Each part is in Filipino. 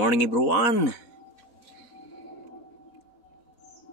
morning everyone.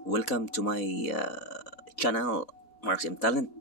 Welcome to my channel, Marks M Talent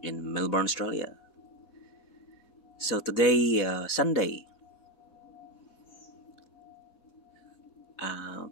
in Melbourne, Australia. So today, Sunday,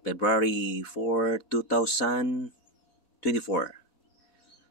February 4, 2024.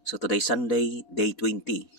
So today Sunday, day 20.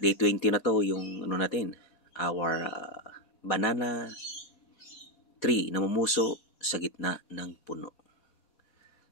Day 20 na to yung ano natin, our banana tree na namumuso sa gitna ng puno.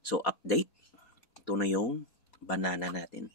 So update, ito na yung banana natin.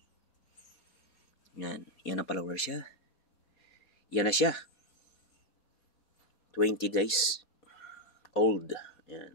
Yan ang follower siya. Yan na siya. 20 days old. Yan.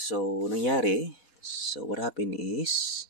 So, nangyari, what happened is,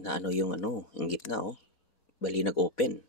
na yung gitna, bali nag-open.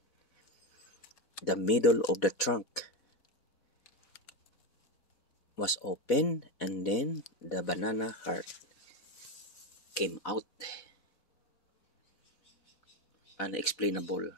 The middle of the trunk was open and then the banana heart came out. Unexplainable.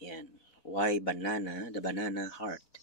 Yan. Why the banana heart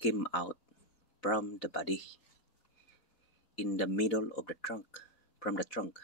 came out from the body in the middle of the trunk, from the trunk.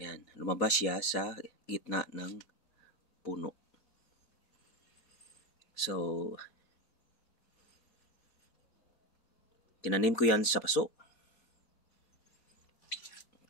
Yan. Lumabas siya sa gitna ng puno. So, tinanim ko yan sa paso.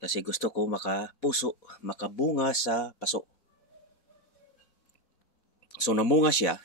Kasi gusto ko makabunga sa paso. So, namunga siya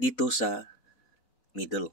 dito sa middle.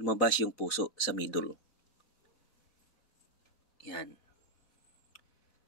Lumabas yung puso sa middle. Yan.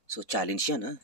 So, challenge yan, ha?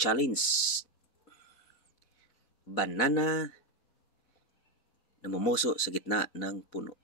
Challenge. Banana namumuso sa gitna ng puno.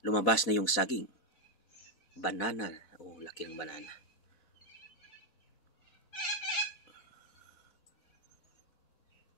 Lumabas na yung saging. Banana. Oh, laki ng banana.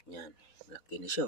Yan. Laki na siya,